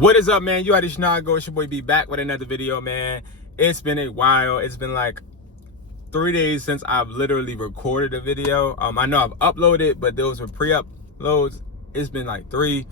What is up, man? You already know, it's your boy B back with another video, man. It's been a while. It's been like 3 days since I've literally recorded a video. I know I've uploaded, but those were pre-uploads. It's been like 3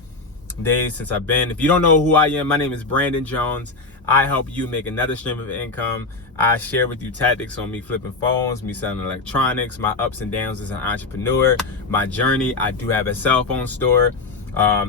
days since I've been. If you don't know who I am, my name is Brandon Jones. I help you make another stream of income. I share with you tactics on me flipping phones, me selling electronics, my ups and downs as an entrepreneur, my journey. I do have a cell phone store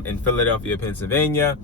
in Philadelphia, Pennsylvania.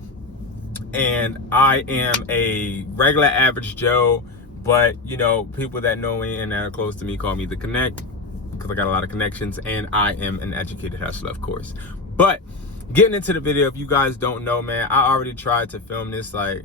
And I am a regular average Joe, but you know, people that know me and that are close to me call me the Connect because I got a lot of connections, and I am an educated hustler, of course. But getting into the video, if you guys don't know, man, I already tried to film this like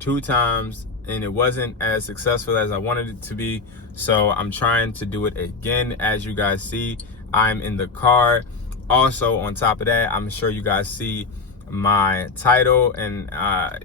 2 times and it wasn't as successful as I wanted it to be. So I'm trying to do it again. As you guys see, I'm in the car. Also, on top of that, I'm sure you guys see my title, and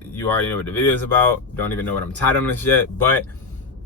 you already know what the video is about. Don't even know what I'm titling this yet, but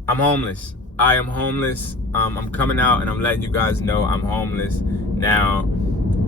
I'm homeless. I am homeless. I'm coming out and I'm letting you guys know I'm homeless. Now,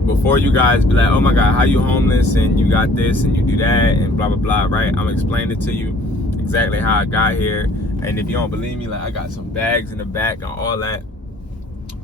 before you guys be like, oh my God, how you homeless and you got this and you do that and blah, blah, blah, right? I'm explaining to you exactly how I got here. And if you don't believe me, like, I got some bags in the back and all that.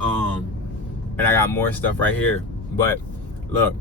And I got more stuff right here. But look,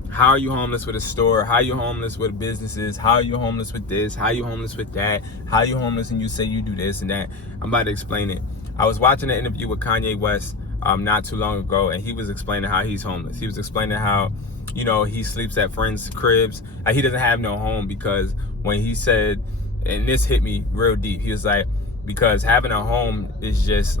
how are you homeless with a store? How are you homeless with businesses? How are you homeless with this? How are you homeless with that? How are you homeless and you say you do this and that? I'm about to explain it. I was watching an interview with Kanye West not too long ago, and he was explaining how he's homeless. He was explaining how, you know, he sleeps at friends' cribs. He doesn't have no home because when he said, and this hit me real deep, he was like, because having a home is just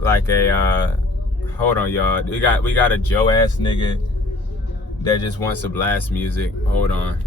like a, hold on, y'all. We got a Joe ass nigga that just wants to blast music. Hold on.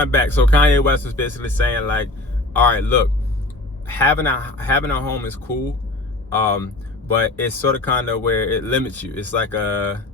I'm back. So Kanye West was basically saying like, all right, look, having a home is cool, but it's sort of kind of where it limits you. It's like a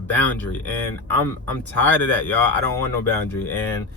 boundary, and I'm tired of that, y'all. I don't want no boundary. And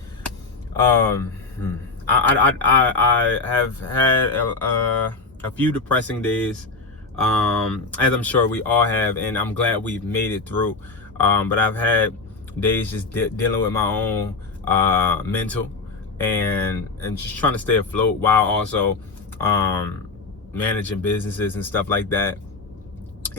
I have had a few depressing days, as I'm sure we all have, and I'm glad we've made it through. But I've had days just dealing with my own mental and just trying to stay afloat while also managing businesses and stuff like that.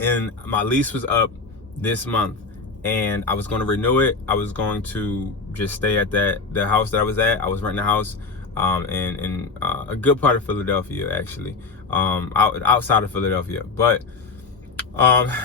And my lease was up this month, and I was going to renew it. I was going to just stay at the house that I was at. I was renting a house in a good part of Philadelphia, actually, outside of Philadelphia. But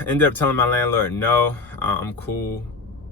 ended up telling my landlord, no, I'm cool.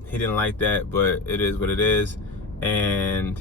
He didn't like that, but it is what it is. And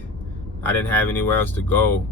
I didn't have anywhere else to go.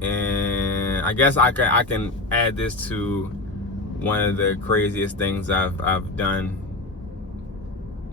And I guess I can add this to one of the craziest things I've done.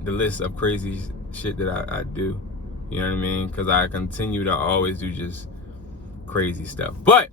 The list of crazy shit that I do. You know what I mean? Because I continue to always do just crazy stuff. But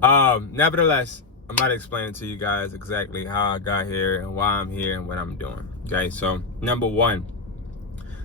nevertheless, I'm about to explain to you guys exactly how I got here and why I'm here and what I'm doing. Okay, so number one,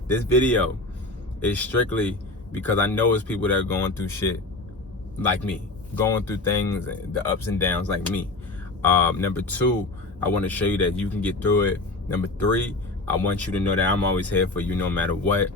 this video is strictly because I know it's people that are going through shit like me, going through things, the ups and downs like me. Number two, I want to show you that you can get through it. Number three, I want you to know that I'm always here for you no matter what.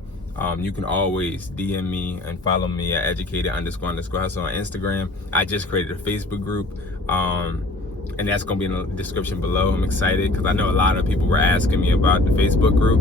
You can always DM me and follow me at Educated__hustle on Instagram. I just created a Facebook group, and that's gonna be in the description below. I'm excited because I know a lot of people were asking me about the Facebook group,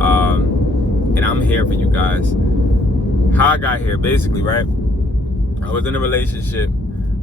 and I'm here for you guys. How I got here, basically, right? I was in a relationship,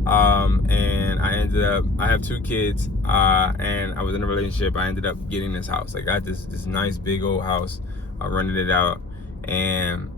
and I have 2 kids, and I was in a relationship. I ended up getting this house. I got this nice big old house. I rented it out, and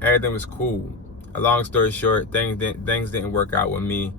everything was cool. A long story short, things didn't work out with me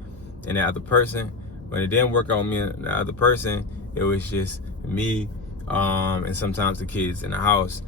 and the other person. When it didn't work out with me and the other person, it was just me, and sometimes the kids in the house.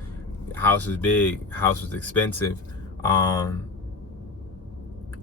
The house was big, house was expensive,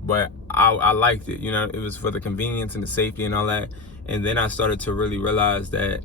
but I liked it. You know, it was for the convenience and the safety and all that. And then I started to really realize that,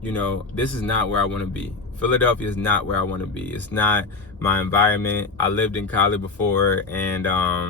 you know, this is not where I want to be. Philadelphia is not where I want to be. It's not my environment. I lived in Cali before, and I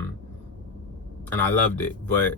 loved it, but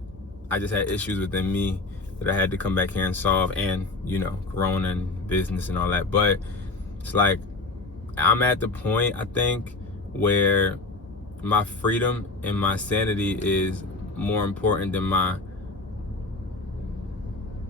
I just had issues within me that I had to come back here and solve, and, you know, Corona and business and all that. But it's like, I'm at the point, I think, where my freedom and my sanity is more important than my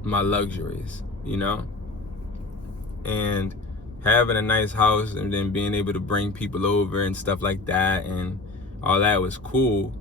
luxuries, you know? And having a nice house and then being able to bring people over and stuff like that and all that was cool,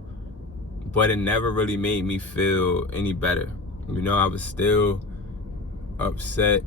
but it never really made me feel any better. You know, I was still upset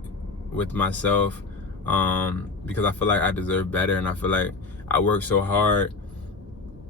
with myself because I feel like I deserve better, and I feel like I work so hard,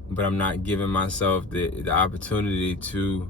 but I'm not giving myself the opportunity to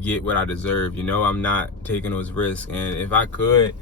get what I deserve. You know, I'm not taking those risks, and if I could,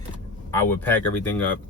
I would pack everything up.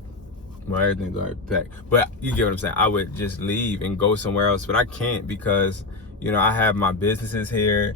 Well, everything's already packed, but you get what I'm saying. I would just leave and go somewhere else, but I can't because, you know, I have my businesses here,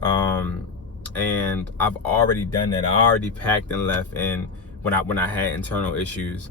and I've already done that. I already packed and left, and when I had internal issues,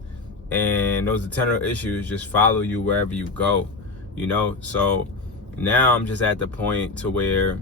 and those internal issues just follow you wherever you go, you know. So now I'm just at the point to where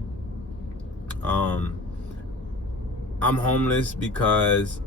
I'm homeless because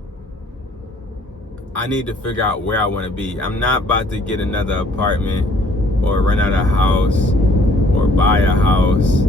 I need to figure out where I want to be. I'm not about to get another apartment or rent out a house or buy a house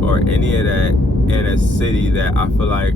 or any of that in a city that I feel like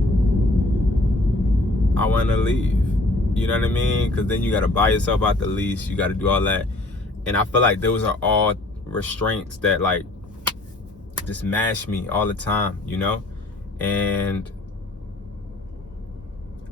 I want to leave. You know what I mean? Because then you got to buy yourself out the lease. You got to do all that. And I feel like those are all restraints that like just mash me all the time, you know? And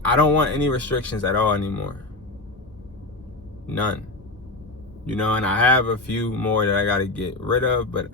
I don't want any restrictions at all anymore. None. You know, and I have a few more that I got to get rid of, but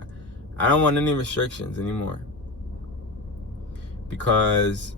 I don't want any restrictions anymore. Because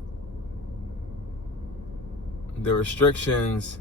the restrictions,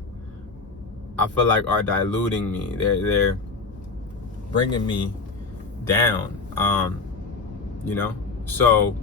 I feel like, are diluting me. They're bringing me down, you know? So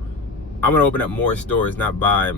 I'm going to open up more stores, not buy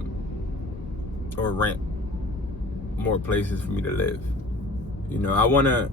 or rent more places for me to live. You know, I want to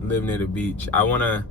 live near the beach. I want to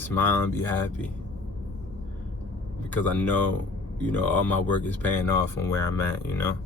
smile and be happy because I know, you know, all my work is paying off from where I'm at, you know.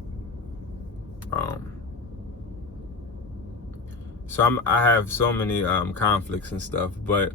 So I have so many conflicts and stuff, but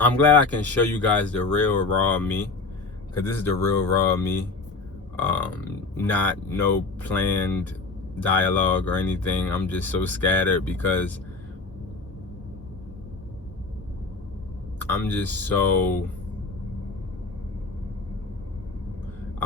I'm glad I can show you guys the real raw me, because this is the real raw me. Not no planned dialogue or anything. I'm just so scattered because I'm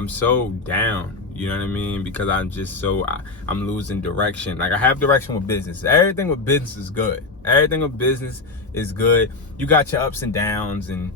so down, you know what I mean? Because I'm losing direction. Like, I have direction with business. Everything with business is good. Everything with business is good. You got your ups and downs and,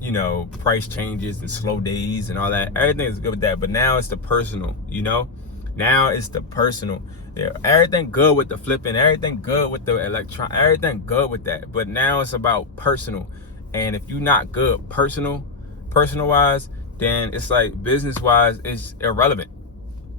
you know, price changes and slow days and all that. Everything is good with that. But now it's the personal, you know? Now it's the personal. Yeah, everything good with the flipping, everything good with the electron, everything good with that. But now it's about personal. And if you're not good personal-wise, then it's like business-wise, it's irrelevant.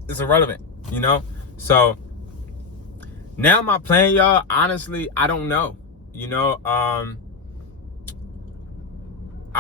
It's irrelevant, you know? So now my plan, y'all, honestly, I don't know. You know, I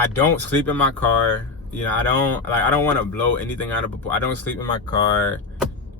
don't sleep in my car. You know, I don't want to blow anything out of proportion. I don't sleep in my car.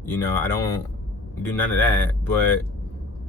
You know, I don't do none of that. But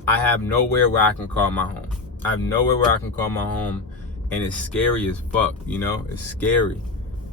I have nowhere where I can call my home. I have nowhere where I can call my home. And it's scary as fuck, you know? It's scary.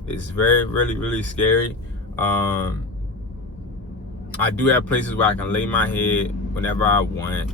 It's very, really, really scary. I do have places where I can lay my head whenever I want.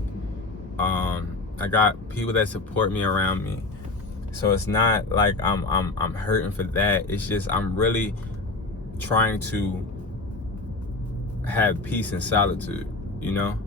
I got people that support me around me. So it's not like I'm hurting for that. It's just I'm really trying to have peace and solitude, you know?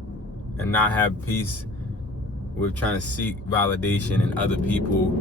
And not have peace with trying to seek validation in other people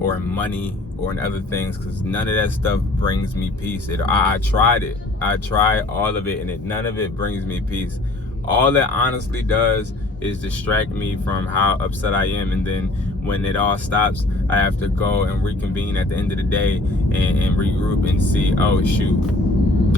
or in money or in other things, because none of that stuff brings me peace. I tried it. I tried all of it, and none of it brings me peace. All that honestly does is distract me from how upset I am, and then when it all stops, I have to go and reconvene at the end of the day and regroup and see, oh shoot,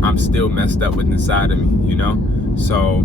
I'm still messed up with inside of me, you know? So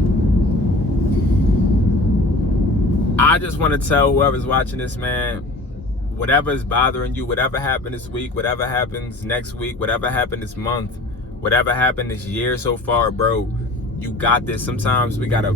I just want to tell whoever's watching this, man, whatever is bothering you, whatever happened this week, whatever happens next week, whatever happened this month, whatever happened this year so far, bro, you got this. Sometimes we gotta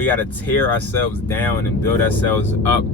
We got to tear ourselves down and build ourselves up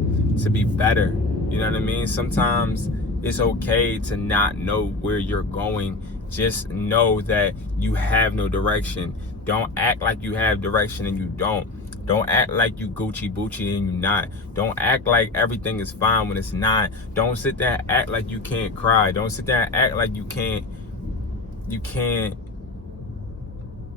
to be better. You know what I mean? Sometimes it's okay to not know where you're going. Just know that you have no direction. Don't act like you have direction and you don't. Don't act like you Gucci Bucci and you're not. Don't act like everything is fine when it's not. Don't sit there and act like you can't cry. Don't sit there and act like you can't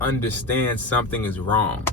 understand something is wrong.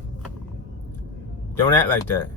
Don't act like that.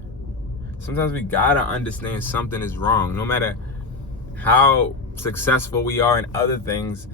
Sometimes we gotta understand something is wrong. No matter how successful we are in other things,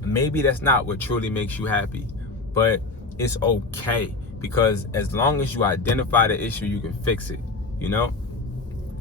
maybe that's not what truly makes you happy. But it's okay, because as long as you identify the issue, you can fix it, you know?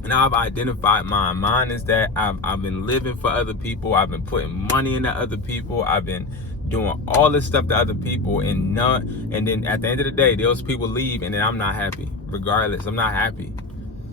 And I've identified mine. Mine is that I've been living for other people. I've been putting money into other people. I've been doing all this stuff to other people, and then at the end of the day, those people leave, and then I'm not happy. Regardless, I'm not happy,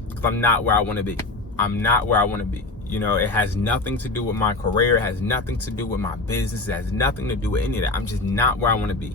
because I'm not where I want to be. I'm not where I want to be. You know, it has nothing to do with my career. It has nothing to do with my business. It has nothing to do with any of that. I'm just not where I want to be.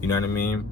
You know what I mean?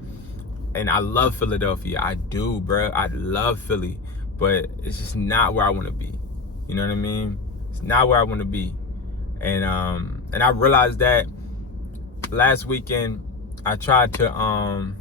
And I love Philadelphia. I do, bro. I love Philly, but it's just not where I want to be. You know what I mean? It's not where I want to be. And I realized that last weekend. I tried to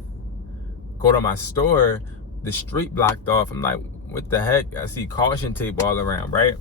go to my store. The street blocked off. I'm like, what the heck? I see caution tape all around, right?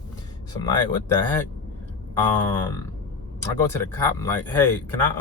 So I'm like, what the heck? I go to the cop. I'm like, hey, can I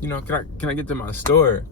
can I get to my store?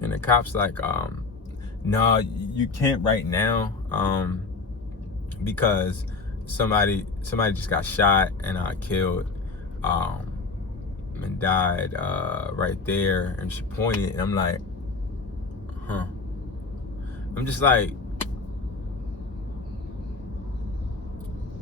And the cop's like, no, you can't right now, because somebody just got shot and killed, and died right there. And she pointed, and I'm like, huh? I'm just like,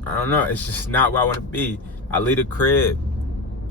I don't know. It's just not where I want to be. I leave the crib.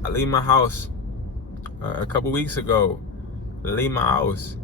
I leave my house a couple weeks ago. I leave my house.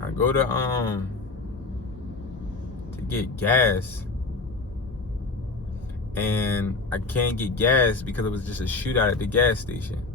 I go to get gas, and I can't get gas because it was just a shootout at the gas station.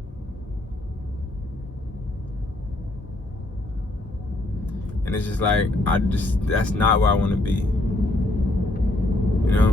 And it's just like, that's not where I want to be. You know?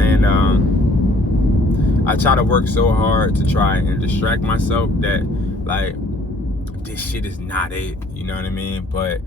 And I try to work so hard to try and distract myself that, like, this shit is not it. You know what I mean? But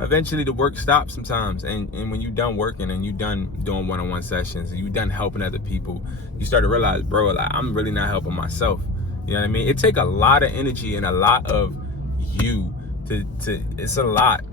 eventually the work stops sometimes. And when you're done working and you're done doing one-on-one sessions and you're done helping other people, you start to realize, bro, like, I'm really not helping myself. You know what I mean? It takes a lot of energy and a lot of you it's a lot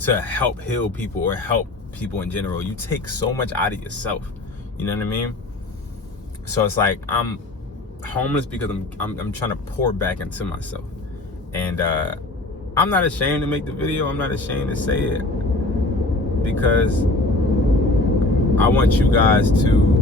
to help heal people or help people in general. You take so much out of yourself. You know what I mean? So it's like, I'm homeless because I'm trying to pour back into myself. And I'm not ashamed to make the video. I'm not ashamed to say it, because I want you guys to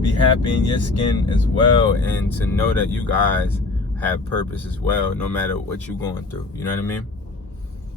be happy in your skin as well, and to know that you guys have purpose as well, no matter what you're going through. You know what I mean?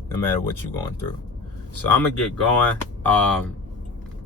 No matter what you're going through. So I'm gonna get going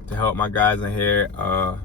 to help my guys in here. But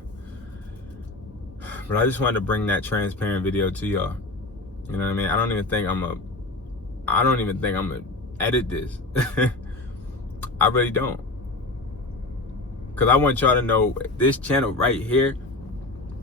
I just wanted to bring that transparent video to y'all. You know what I mean? I don't even think I'm gonna edit this. I really don't. Cause I want y'all to know, this channel right here,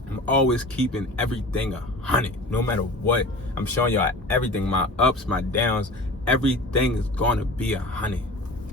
I'm always keeping everything 100, no matter what. I'm showing y'all everything, my ups, my downs, everything is gonna be 100,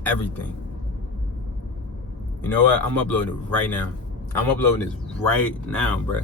everything. You know what? I'm uploading it right now. I'm uploading this right now, bruh.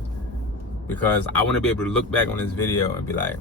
Because I want to be able to look back on this video and be like,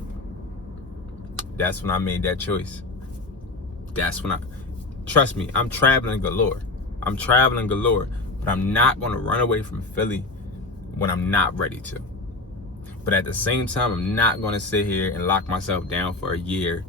that's when I made that choice. That's when trust me, I'm traveling galore. But I'm not going to run away from Philly when I'm not ready to. But at the same time, I'm not going to sit here and lock myself down for a year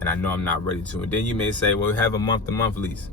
and I know I'm not ready to. And then you may say, well, have a month-to-month lease.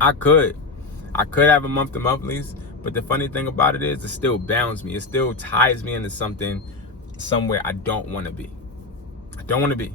I could have a month-to-month lease, but the funny thing about it is, it still bounds me. It still ties me into somewhere I don't want to be. I don't want to be.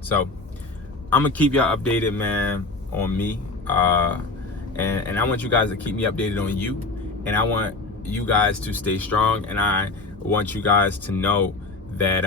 So I'm gonna keep y'all updated, man, on me. And I want you guys to keep me updated on you, and I want you guys to stay strong, and I want you guys to know that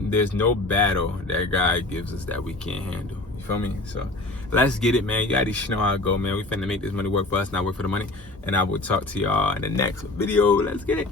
there's no battle that God gives us that we can't handle. You feel me? So let's get it, man. You gotta know how it go, man. We finna make this money work for us, not work for the money. And I will talk to y'all in the next video. Let's get it.